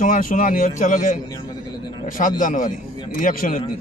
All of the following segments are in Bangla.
সময় শুনানি হচ্ছে লগে 7 জানুয়ারি ইলেকশনের দিন।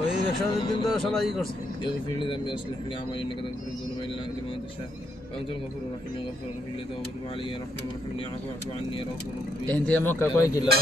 ওই ইলেকশনের দিন তো সবাই করছে। يغفر لي ذنبي أصلح لي عملي إنك تغفر الذنوب إلا أنت ما تشاء وأنت الغفور الرحيم غفر لي توبة علي يا رحمن الرحيم يا عفو اعف عني يا رؤوف رحيم এনতে মক্কা কয় কিলো?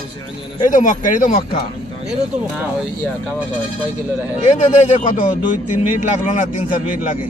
এই তো মক্কা, এই তো মক্কা, এটা তো না ওই ইয়া কাবা কয় কিলো রাহে? এই যে কত 2-3 মিনিট লাগলো না, 3-4 মিনিট লাগে,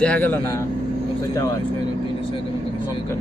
দেখা গেল না কয়টা আওয়াজ মক্কা।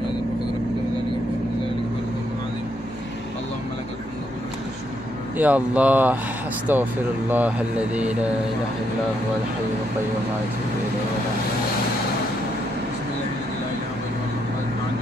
يا الله أستغفر الله الذي لا إله إلا هو الحي القيوم وأتوب إليه ولا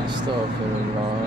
أستغفر الله.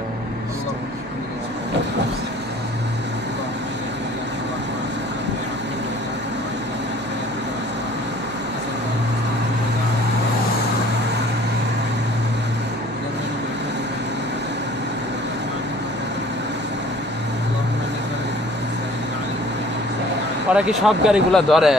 ওরা কি সব গাড়িগুলো ধরে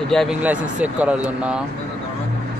এই ড্রাইভিং লাইসেন্স চেক করার জন্য?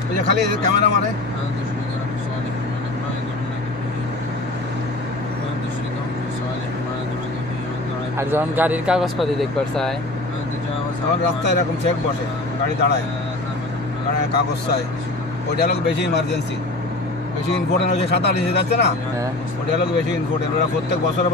ওই যে খালি ক্যামেরা মারে। আর যখন গাড়ির কাগজপাতি দেখবার চায় তখন রাস্তায় এরকম চেক বসে, গাড়ি দাঁড়ায়, গাড়ির কাগজ চাই। ওইটা লোক বেশি ইমার্জেন্সি, বেশি ইম্পর্টেন্ট, ওই যে 47 যাচ্ছে না, ওইটা লোক বেশি ইম্পর্টেন্ট। ওরা প্রত্যেক বছরে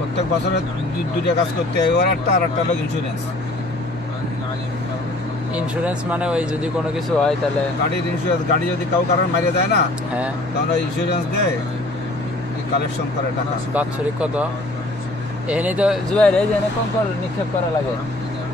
প্রত্যেক বছরে 2টা কাজ করতে হয়। ওর আর একটা লোক ইন্স্যুরেন্স মানে ওই যদি কোনো কিছু হয় তাহলে গাড়ির ইন্স্যুরেন্স, গাড়ি যদি কারণ মারিয়ে দেয় না, হ্যাঁ তখন ওই ইন্স্যুরেন্স দেয়, কালেকশন করে টাকা। বাৎসরিক কত? এখানে তো জুয়ারে যেন কোন নিক্ষেপ করা লাগে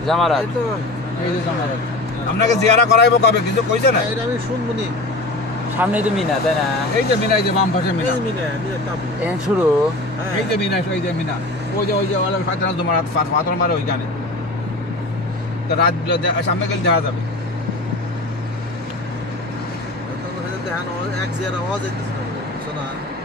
জামারাত। আপনাকে জিয়ারা করাইবো কবে কিছু কইছে না? আমি শুনবো নি। সামনে তো মিনা, তাই না? এই যে মিনা, এই যে বাম পাশে মিনা, এখন শুরু। এই যে মিনা, এই যে মিনা, ওই যে ফাতরা তোমার ফাতর মারে ওইখানে, তো রাত সামনে গেলে দেখা যাবে।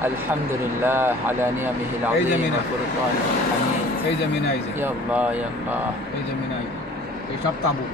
আলহামদুলিল্লাহ আলা নিয়ামিহিল আযীম ওয়া ফুরকানিল হামিদ। এই যে মিনা, এই যে ইয়া আল্লাহ ইয়া আল্লাহ, এই যে মিনা, এই সব তাবু,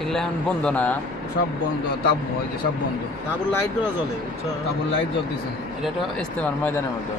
এগুলা এখন বন্ধ না? সব বন্ধ, তাবু এই যে সব বন্ধ। তারপর লাইট গুলো জ্বলে, তাবুর লাইট জ্বলতেছে। এটা তো ইস্তেমার ময়দানের মধ্যে।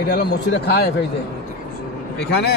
এইটা হলো মসজিদে খায়েফ। এই যে এখানে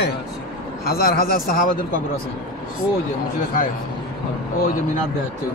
হাজার হাজার সাহাবাদের কবর আছে। ওই যে মসজিদে খায়েফ, ওই যে মিনার দেওয়া হচ্ছে,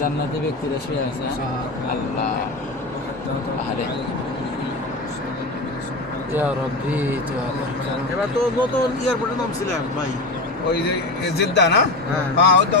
জান্নাতি ব্যক্তিরা শুয়ে আছে। আল্লাহ আরে ইয়া রাব্বি এবার তো নতুন এয়ারপোর্টে নামছিলাম ভাই, ওই যে জিদ্দা না? হ্যাঁ, ওই তো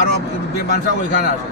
আরব বিমান সব ওইখানে আসে।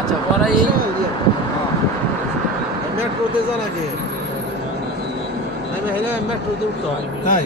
আচ্ছা ওরা এই মেট্রোতে যান আগে, আমি হেলে মেট্রোতে উঠতাম। তাই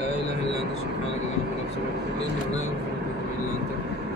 لا إله إلا أنت سبحانك اللهم نفسي واغفر لي إنه لا يغفر الذنوب إلا أنت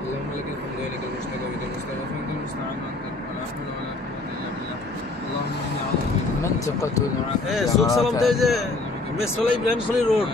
اللهم لك الحمد وإليك المشتكى وإليك المستغفر وأنت المستعان وأنت ولا حول ولا قوة إلا بالله اللهم إني أعوذ بك منطقة সুখ সালাম থেকে যে মেসলা ইব্রাহিম খলিল রোড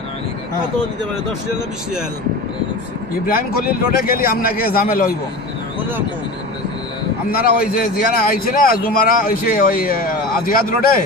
কত নিতে পারে? 10 রিয়াল না 20 রিয়াল? ইব্রাহিম খলিল রোডে গেলে আপনাকে ঝামেলা হইব। আপনারা ওই যে জিয়ানা আইছে না জুমারা, ওই আজিয়াদ রোডে,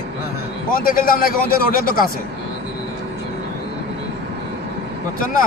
কোন থেকে গেলে আপনাকে কোন রোডের তো কাছে বুঝছেন না?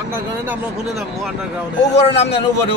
আন্ডারগ্রাউন্ডে নামলো, ওখানে নামবো, আন্ডারগ্রাউন্ডে উপরে নাম নেন, উপরে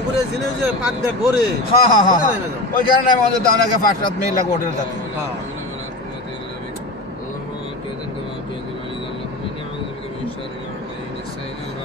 উপরে জিনে যে পাক দেখ ঘরে। হ্যাঁ, ওইখানে নামে অন্তত আপনাকে 5 রাত মেইল লাগে হোটেল থাকে।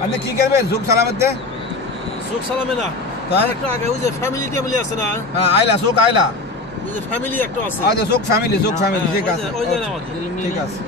আপনি কি করবেন সুখ সালামেতে? সুখ সালামে না, তার একটা আগে ওই যে ফ্যামিলি টেবিল আছে না? হ্যাঁ, আইলা সুখ আইলা, ওই যে ফ্যামিলি একটা আছে। আচ্ছা সুখ ফ্যামিলি, ঠিক আছে, ওই যে নাও ঠিক আছে।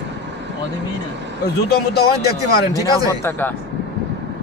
অদিমিনা ওই জুতো মুতো দেখতে পারেন, ঠিক আছে?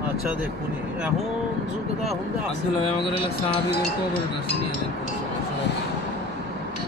আচ্ছা দেখুনি এখন জুতোটা হুন্ডা আছে। আব্দুল্লাহ আমাদের এলাকা সাহাবীদের কবর না শুনিয়ে দেন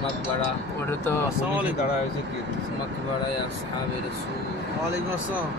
মকবরা, ওটা তো আসসালামু আলাইকুম। দাঁড়া হয়েছে কি মকবরা ইয়া আসহাবে রাসূল। ওয়ালাইকুম আসসালাম।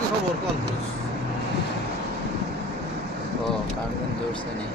কি খবর? কল করিস। ও কারণ দৌড়ছে নেই।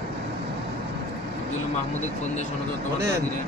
দিল মাহমুদের ফোন দিয়ে শোনা তো তোমার দিনে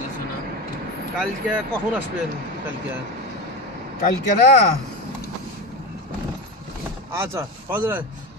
দেখছ না? কালকে কখন আসবেন? কালকে না আচ্ছা ফজর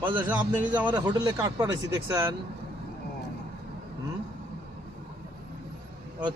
ফজর আপনি কি যে আমার হোটেলে কার্ড পাঠাইছি দেখছেন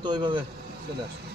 তো ওইভাবে চলে আসুন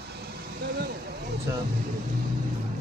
আচ্ছা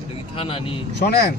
এটা কি থানা নি শোনেন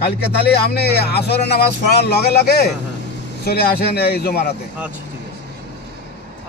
কালকে তাহলে আপনি আসরের নামাজ পড়ার লগে লগে হ্যাঁ চলে আসেন এই জমারাতে। আচ্ছা ঠিক আছে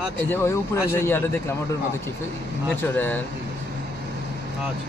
আচ্ছা এই যে ওই উপরে যে ইয়াটা দেখলাম ওটার মধ্যে কি মেট্রো রেল আচ্ছা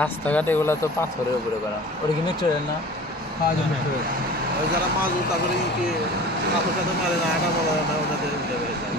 রাস্তাঘাট এগুলো তো পাথরের উপরে করা, ওটা কি মেট্রো রেল না? ওই যারা মাছ তারপরে কি কাপড় সাথে মারে না আটা বলা না ওটাতে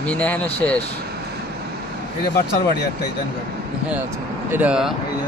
মিনা এখানে শেষ। এটা বাচ্চার বাড়ি একটাই জানবেন। হ্যাঁ আচ্ছা এটা এই যে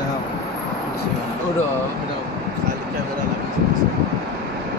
ওটা খালি ক্যামেরা লাগিয়েছে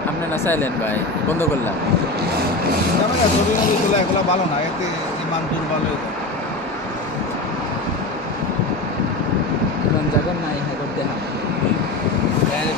আপনি না চাইলেন ভাই বন্ধ করলাম। জানেন না ছবি মবি তোলা এগুলো ভালো না, এতে ইমান দুর্বল হয়ে যায়। ইমান যাবেন না এই হাজার দেখা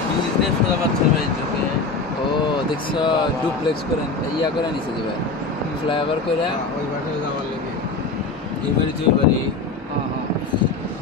বিজনেস করা বাচ্চার বাড়ি থেকে ও দেখছ ডুপ্লেক্স করেন ইয়া করে নিছে যে ভাই ফ্লাইওভার করে ওই বাসায় যাওয়ার লেগে এই বাড়ি তো ওই বাড়ি হ্যাঁ হ্যাঁ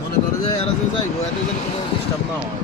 মনে করে যে এরা যে যাইবো এত যেন কোনো ডিস্টার্ব না হয়।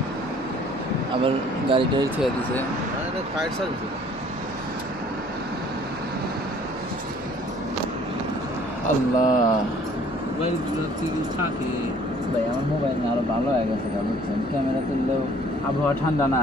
আবার গাড়ি টাড়ি ছেড়ে দিছে। এটা ফায়ার সার্ভিস আল্লাহ বাড়ি থেকে থাকে ভাই আমার মোবাইল না আরো ভালো হয়ে গেছে বুঝছেন, ক্যামেরা তুললেও আবহাওয়া ঠান্ডা না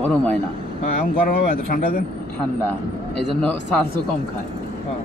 গরম হয় না, হ্যাঁ এখন গরম হবে না তো, ঠান্ডা দেন। ঠান্ডা এই জন্য চার্জও কম খায়। হ্যাঁ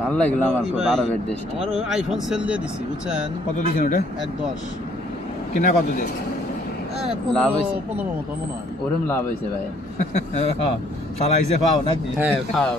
ভালো লাগলো আমার খুব আরবের দেশটা। আমার আইফোন সেল দিয়ে দিছি বুঝছেন কত দিয়েছেন ওটা? 1.10 কিনা কত দিয়ে? লাভ হয়েছে? 15 মতো মনে হয়। ওরম লাভ হয়েছে ভাই। চালাইছে পাও নাকি? হ্যাঁ খাও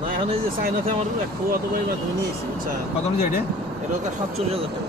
না এখন এই যে চাইনাতে আমার এক ফুয়া তো ভাইয়ের মাধ্যমে নিয়েছি বুঝছেন কত নিয়েছে এটা? এটা ওকে 47,000 টাকা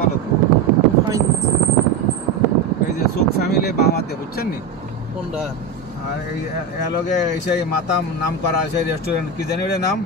ভালো তো। ফাইন এই যে সুখ ফ্যামিলি বামাতে বুঝছেন নি? কোনটা আর এই এলগে সেই মাতাম নাম করা সেই রেস্টুরেন্ট কি জানি ওটার নাম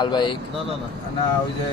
আলবাইক না না না না, ওই যে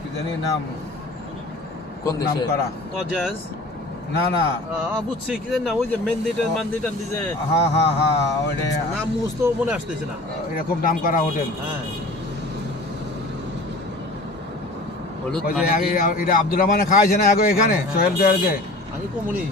কি জানি নাম, কোন নাম দেশে? করা তজাজ না না, বুঝছি কি না ওই যে মান্দিটা দিছে হ্যাঁ হ্যাঁ হ্যাঁ ওইটা নাম মুখস্থ মনে আসতেছে না। এটা খুব নাম করা হোটেল। হ্যাঁ হলুদ ওই যে মানে আগে কি? এটা আব্দুর রহমানে খাওয়াইছে না আগে এখানে সোহেল দেয়ারে। আমি কমুনি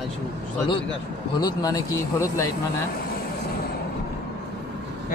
আইসু হলুদ হলুদ মানে কি? হলুদ লাইট মানে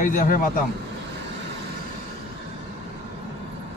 এই যে মাতাম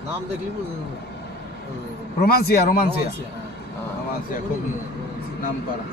নাম দেখলি বুঝলেন রোমান্সিয়া রোমান্সিয়া রোমান্সিয়া খুব নাম করা।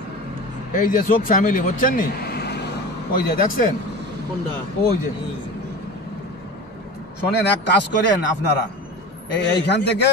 এই যে সুখ ফ্যামিলি বুঝছেন নি? ওই যে দেখছেন কোনটা ওই যে শোনেন এক কাজ করেন আপনারা এইখান থেকে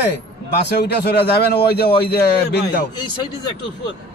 বাসে উঠে চলে যাবেন ওই যে বিন্দাও এই সাইডে যে একটা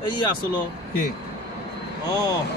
এই আসলো কি ও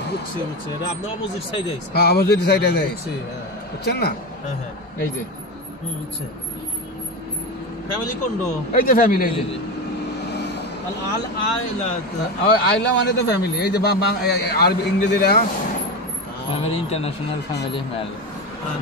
বুঝছি এটা আপনার অপোজিট সাইডে আছে হ্যাঁ অপোজিট সাইডে যায় বুঝছি বুঝছেন না? হ্যাঁ হ্যাঁ এই যে বুঝছি ফ্যামিলি কোনটো এই যে ফ্যামিলি, এই যে আল আল আইলা আইলা মানে তো ফ্যামিলি। এই যে আর ইংরেজিরা ফ্যামিলি ইন্টারন্যাশনাল ফ্যামিলি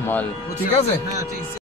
মল। বুঝছি। ঠিক আছে? হ্যাঁ ঠিক আছে।